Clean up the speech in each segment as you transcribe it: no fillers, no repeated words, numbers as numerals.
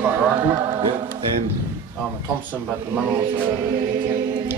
Quite a rifle. Yeah, and I'm a Thompson, but the muzzle's ATM.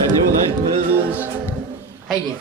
and your name is Hey, okay.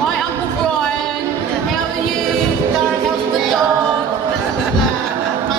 Hi, Uncle Brian. How are you? How's the dog?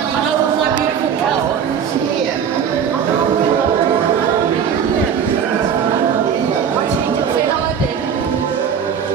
Hello, all my beautiful cousins. Say hello then.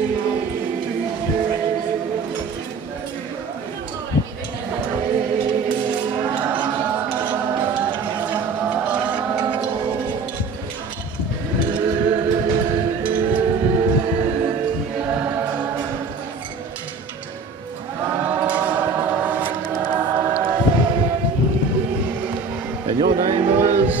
And your name is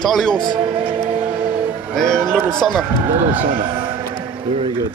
Charlie Horse and Little Sonner. Little Summer. Very good.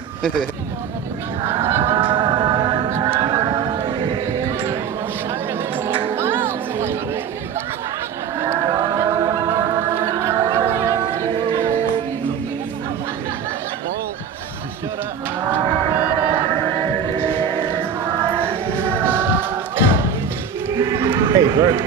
Hey, bro.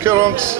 Kurungs.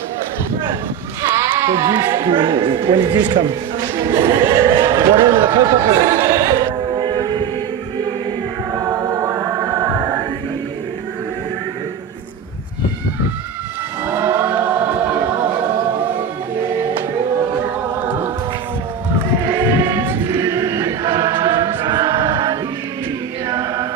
When did you come? Whatever the Pope.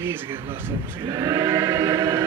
Years ago, last time I was here.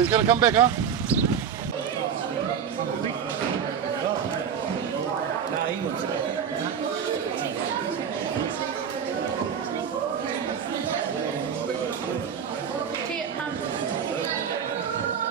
He's gonna come back, huh?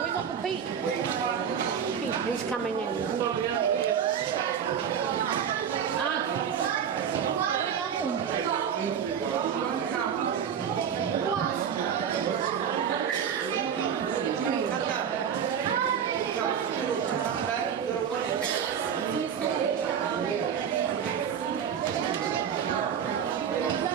Where's Uncle Pete? He's coming in.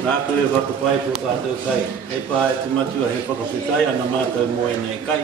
Nā kule whakapai po kātou kai. E pā e te matua he whakawhitai ana mātou moe nei kai.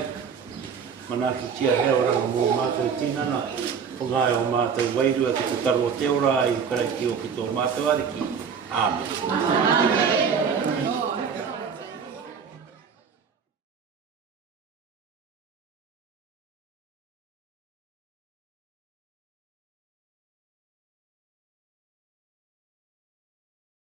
Mana ki tia heo ranga mō mātou tinana. Whangai o mātou wairua ki te taro o te ora i karai ki o ki tō mātou ariki. Āmen.